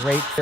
Great to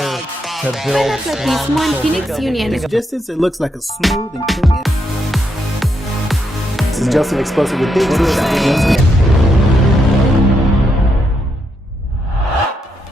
build. Atletismo en Phoenix Union. At a distance, it looks like a smooth and clean. This is Joseph Explosive with Big Shot.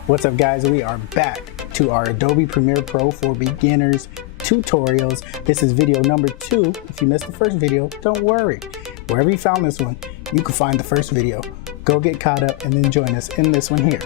What's up, guys? We are back to our Adobe Premiere Pro for Beginners tutorials. This is video number 2. If you missed the first video, don't worry. Wherever you found this one, you can find the first video. Go get caught up and then join us in this one here.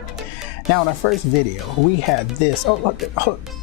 Now, in our first video, we had this. Oh, look,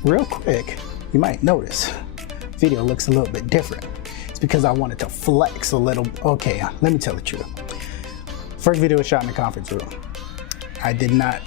real quick, you might notice video looks a little bit different. It's because I wanted to flex a little. Okay, let me tell the truth. First video was shot in the conference room. I did not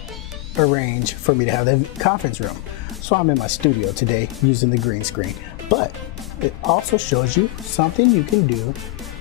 arrange for me to have the conference room, so I'm in my studio today using the green screen. But it also shows you something you can do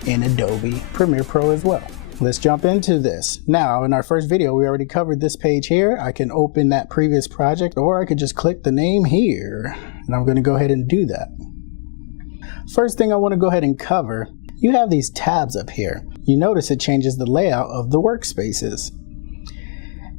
in Adobe Premiere Pro as well. Let's jump into this. Now, in our first video, we already covered this page here. I can open that previous project, or I could just click the name here, and I'm going to go ahead and do that. First thing I want to go ahead and cover, you have these tabs up here. You notice it changes the layout of the workspaces.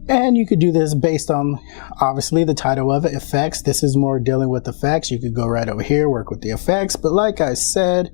And you could do this based on, obviously, the title of it, effects. This is more dealing with effects. You could go right over here, work with the effects. But like I said,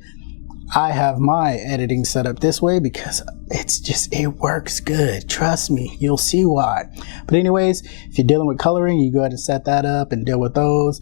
I have my editing set up this way because it works good. Trust me, you'll see why. But anyways, if you're dealing with coloring, you go ahead and set that up and deal with those.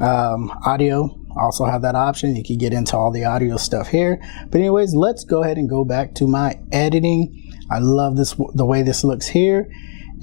Audio, also have that option. You can get into all the audio stuff here. But anyways, let's go ahead and go back to my editing. I love this, the way this looks here.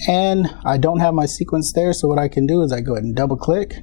And I don't have my sequence there, so what I can do is I go ahead and double click,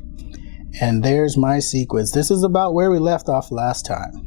and there's my sequence. This is about where we left off last time.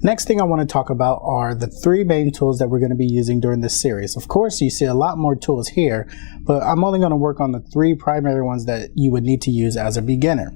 Next thing I want to talk about are the 3 main tools that we're going to be using during this series. Of course, you see a lot more tools here, but I'm only going to work on the 3 primary ones that you would need to use as a beginner.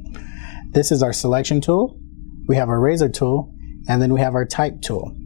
This is our selection tool, we have our razor tool, and then we have our type tool.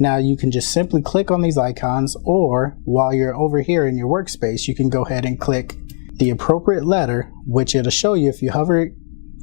Now you can just simply click on these icons, or while you're over here in your workspace, you can go ahead and click the appropriate letter, which it'll show you. If you hover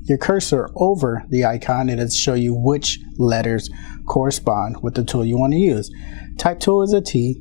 your cursor over the icon, it'll show you which letters correspond with the tool you want to use. Type tool is a T,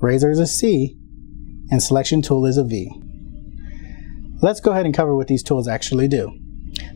razor is a C, and selection tool is a V. Let's go ahead and cover what these tools actually do.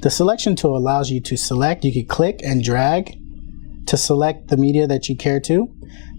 The selection tool allows you to select. You can click and drag to select the media that you care to.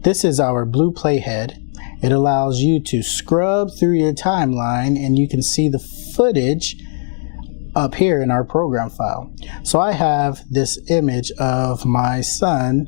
This is our blue playhead. It allows you to scrub through your timeline, and you can see the footage up here in our program file. So I have this image of my son,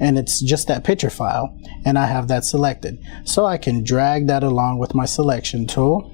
and it's just that picture file, and I have that selected. So I can drag that along with my selection tool,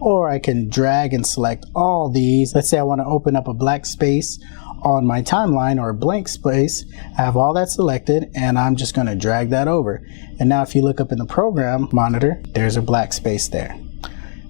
or I can drag and select all these. Let's say I want to open up a black space on my timeline, or a blank space. I have all that selected, and I'm just going to drag that over. And now if you look up in the program monitor, there's a black space there.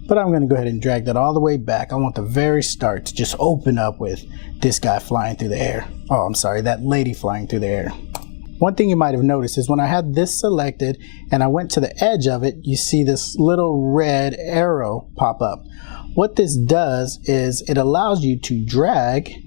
But I'm going to go ahead and drag that all the way back. I want the very start to just open up with this guy flying through the air. Oh, I'm sorry, that lady flying through the air. One thing you might have noticed is when I had this selected and I went to the edge of it, you see this little red arrow pop up. What this does is it allows you to drag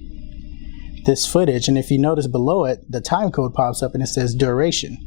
this footage, and if you notice below it, the time code pops up and it says duration.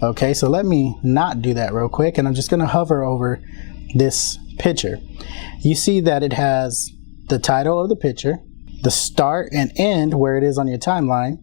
Okay, so let me not do that real quick, and I'm just going to hover over this picture. You see that it has the title of the picture, the start and end where it is on your timeline,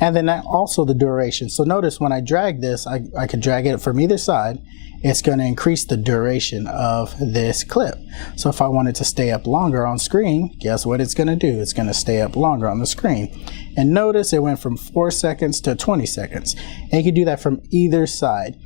and then also the duration. So notice when I drag this, I could drag it from either side. It's going to increase the duration of this clip. So if I wanted to stay up longer on screen, guess what it's going to do? It's going to stay up longer on the screen. And notice it went from 4 seconds to 20 seconds. And you can do that from either side.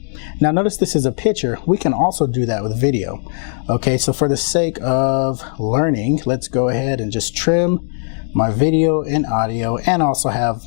Now notice this is a picture. We can also do that with video. Okay, so for the sake of learning, let's go ahead and just trim my video and audio, and also have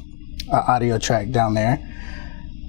an audio track down there.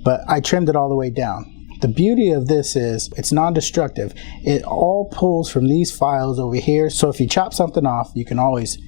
But I trimmed it all the way down. The beauty of this is it's non-destructive. It all pulls from these files over here. So if you chop something off, you can always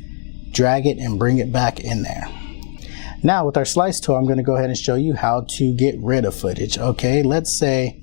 drag it and bring it back in there. Now with our slice tool, I'm going to go ahead and show you how to get rid of footage. Okay, let's say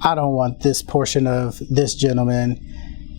I don't want this portion of this gentleman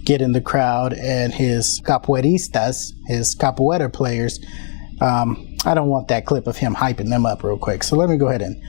get in the crowd and his capoeiristas, his capoeira players. I don't want that clip of him hyping them up real quick. So let me go ahead and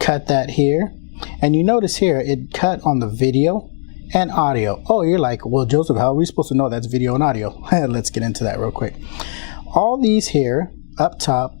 cut that here. And you notice here it cut on the video and audio. Oh, you're like, well, Joseph, how are we supposed to know that's video and audio? Let's get into that real quick. All these here up top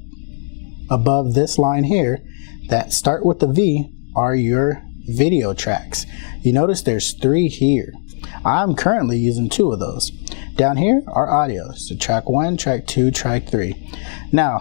above this line here that start with the V are your video tracks. You notice there's 3 here. I'm currently using 2 of those. Down here are audio. So track 1, track 2, track 3. Now,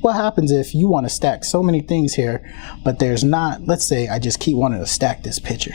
what happens if you want to stack so many things here, but there's not, let's say I just keep wanting to stack this picture.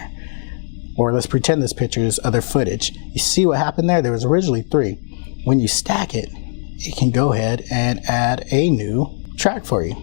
Or let's pretend this picture is other footage. You see what happened there? There was originally 3. When you stack it, it can go ahead and add a new track for you.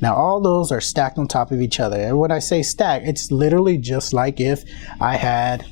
Now all those are stacked on top of each other. And when I say stack, it's literally just like if I had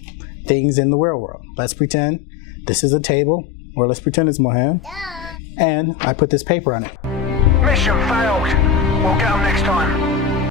things in the real world. Let's pretend this is a table, or let's pretend it's my hand, and I put this paper on it. Mission failed. We'll get them next time.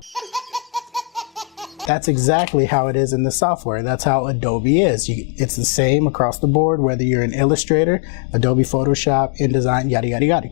That's exactly how it is in the software. That's how Adobe is. It's the same across the board, whether you're in Illustrator, Adobe Photoshop, InDesign, yada, yada, yada.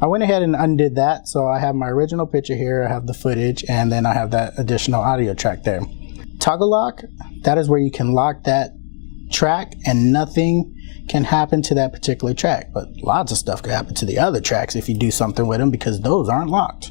I went ahead and undid that, so I have my original picture here, I have the footage, and then I have that additional audio track there. Toggle lock, that is where you can lock that track and nothing can happen to that particular track, but lots of stuff can happen to the other tracks if you do something with them because those aren't locked.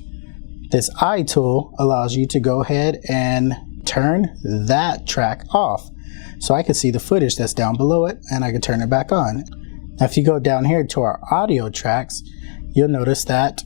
This eye tool allows you to go ahead and turn that track off. So I can see the footage that's down below it and I can turn it back on. Now if you go down here to our audio tracks, you'll notice that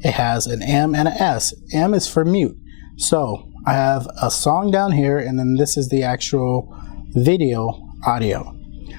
it has an M and an S. M is for mute. So I have a song down here and then this is the actual video audio.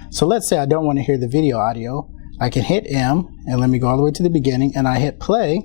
So let's say I don't want to hear the video audio. I can hit M and let me go all the way to the beginning and I hit play.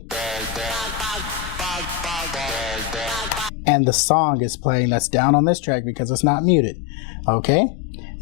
And the song is playing that's down on this track because it's not muted. Okay,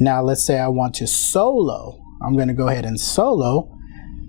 now let's say I want to solo. I'm going to go ahead and solo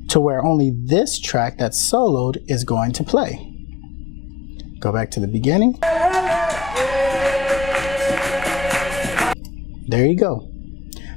to where only this track that's soloed is going to play. Go back to the beginning. There you go.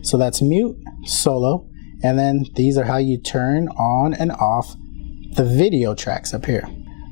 So that's mute, solo, and then these are how you turn on and off the video tracks up here.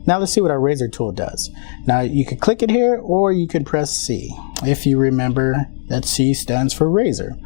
Now let's see what our razor tool does. Now you could click it here or you could press C. If you remember that C stands for razor.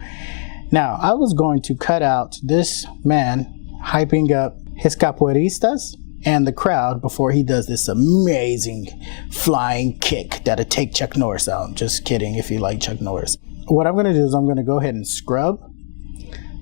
Now I was going to cut out this man hyping up his capoeiristas and the crowd before he does this amazing flying kick that'll take Chuck Norris out. Just kidding if you like Chuck Norris. What I'm going to do is I'm going to go ahead and scrub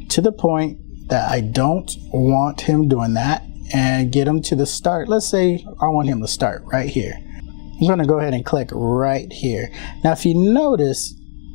to the point that I don't want him doing that and get him to the start. Let's say I want him to start right here. I'm going to go ahead and click right here. Now if you notice,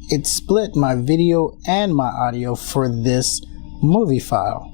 it split my video and my audio for this movie file.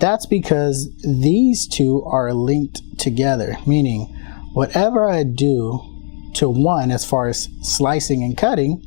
That's because these two are linked together, meaning whatever I do to one as far as slicing and cutting,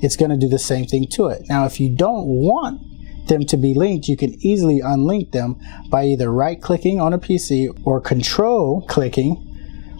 it's going to do the same thing to it. Now if you don't want them to be linked, you can easily unlink them by either right clicking on a PC or control clicking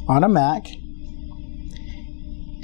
on a Mac,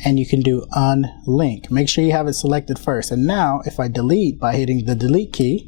and you can do unlink. Make sure you have it selected first. And now if I delete by hitting the delete key,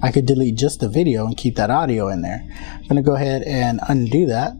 I could delete just the video and keep that audio in there. I'm going to go ahead and undo that.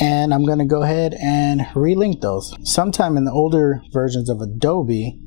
And I'm going to go ahead and relink those. Sometime in the older versions of Adobe,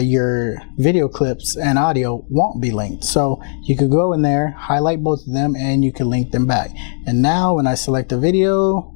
your video clips and audio won't be linked. So you could go in there, highlight both of them, and you can link them back. And now when I select the video,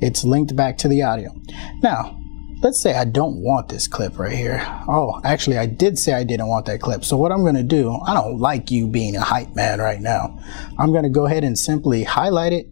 it's linked back to the audio. Now, let's say I don't want this clip right here. Oh, actually I did say I didn't want that clip. So what I'm going to do, I don't like you being a hype man right now. I'm going to go ahead and simply highlight it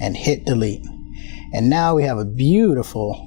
and hit delete. And now we have a beautiful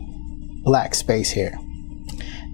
black space here.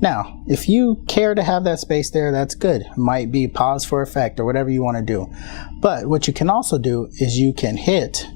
Now, if you care to have that space there, that's good. It might be pause for effect or whatever you want to do. But what you can also do is you can hit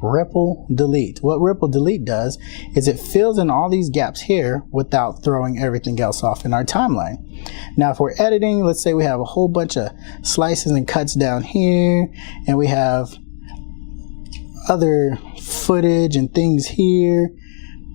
ripple delete. What ripple delete does is it fills in all these gaps here without throwing everything else off in our timeline. Now if we're editing, let's say we have a whole bunch of slices and cuts down here, and we have other footage and things here.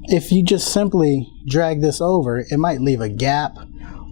If you just simply drag this over, it might leave a gap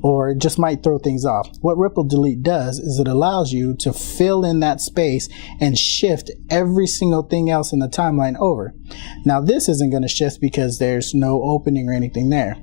or it just might throw things off. What ripple delete does is it allows you to fill in that space and shift every single thing else in the timeline over. Now this isn't going to shift because there's no opening or anything there.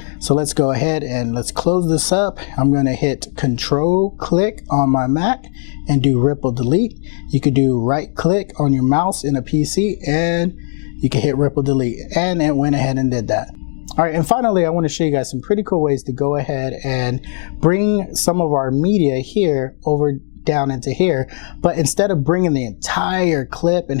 So let's go ahead and let's close this up. I'm going to hit Control click on my Mac and do ripple delete. You could do right click on your mouse in a PC and you can hit ripple delete, and it went ahead and did that. All right, and finally I want to show you guys some pretty cool ways to go ahead and bring some of our media here over down into here, but instead of bringing the entire clip and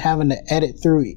having to edit through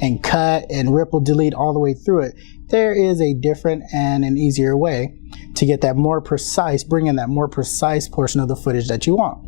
and cut and ripple delete all the way through it, there is a different and an easier way to get that more precise, bring in that more precise portion of the footage that you want.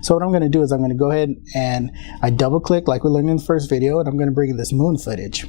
So what I'm going to do is I'm going to go ahead and I double click like we learned in the first video, and I'm going to bring in this moon footage.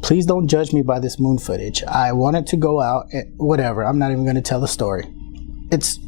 Please don't judge me by this moon footage. I want it to go out, whatever. I'm not even going to tell the story. It's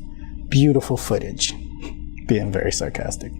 beautiful footage. Being very sarcastic.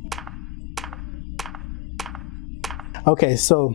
Okay, so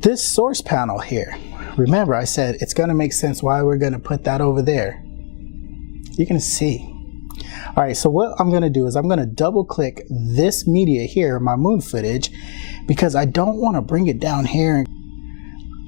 this source panel here, remember I said it's going to make sense why we're going to put that over there. You're going to see. All right, so what I'm going to do is I'm going to double click this media here, my moon footage, because I don't want to bring it down here.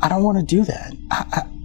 I don't want to do that.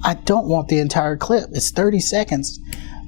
I don't want the entire clip. It's 30 seconds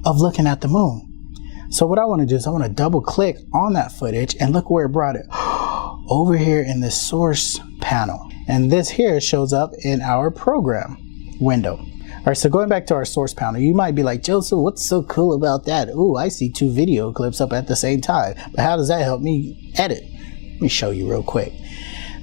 of looking at the moon. So what I want to do is I want to double click on that footage and look where it brought it. Over here in the source panel. And this here shows up in our program window. All right, so going back to our source panel, you might be like, Joseph, what's so cool about that? Ooh, I see 2 video clips up at the same time. But how does that help me edit? Let me show you real quick.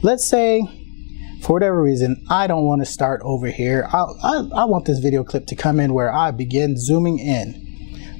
Let's say, for whatever reason, I don't want to start over here. I want this video clip to come in where I begin zooming in,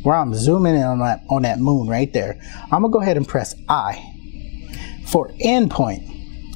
where I'm zooming in on that moon right there. I'm going to go ahead and press I for endpoint.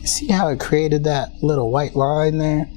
See how it created that little white line there?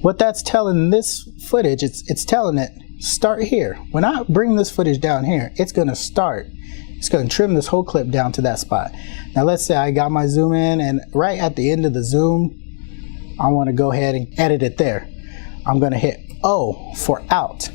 What that's telling this footage, it's telling it start here. When I bring this footage down here, it's going to start. It's going to trim this whole clip down to that spot. Now let's say I got my zoom in, and right at the end of the zoom, I want to go ahead and edit it there. I'm going to hit O for out.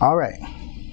All right.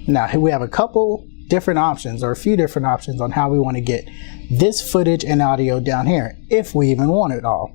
Now here we have a couple different options, or a few different options on how we want to get this footage and audio down here, if we even want it all.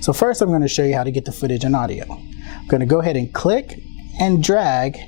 So first I'm going to show you how to get the footage and audio. I'm going to go ahead and click and drag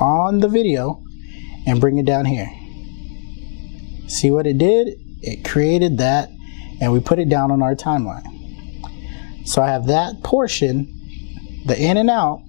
on the video and bring it down here. See what it did? It created that, and we put it down on our timeline. So I have that portion, the in and out,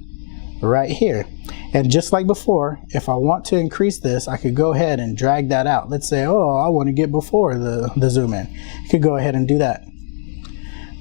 right here. And just like before, if I want to increase this, I could go ahead and drag that out. Let's say, oh, I want to get before the zoom in. You could go ahead and do that.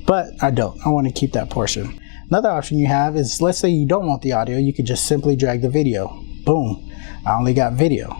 But I don't. I want to keep that portion. Another option you have is, let's say you don't want the audio, you could just simply drag the video. Boom. I only got video.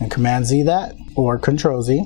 And Command Z that, or Control Z.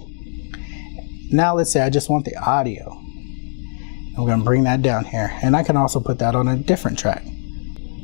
Now let's say I just want the audio. I'm going to bring that down here. And I can also put that on a different track.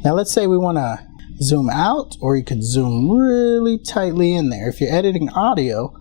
Now let's say we want to zoom out, or you could zoom really tightly in there. If you're editing audio,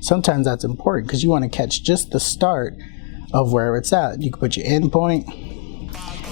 sometimes that's important because you want to catch just the start of where it's at. You can put your end point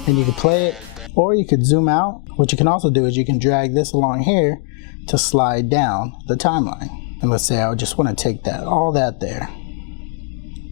and you can play it, or you could zoom out. What you can also do is you can drag this along here to slide down the timeline. And let's say I just want to take that, all that there.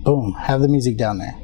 Boom, have the music down there.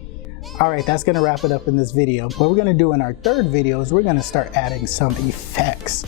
All right, that's gonna wrap it up in this video. What we're gonna do in our third video is we're gonna start adding some effects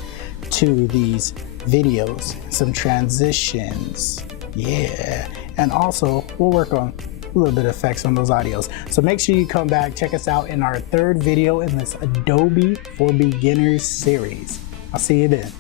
to these videos, some transitions, yeah. And also, we'll work on a little bit of effects on those audios. So make sure you come back, check us out in our third video in this Adobe for Beginners series. I'll see you then.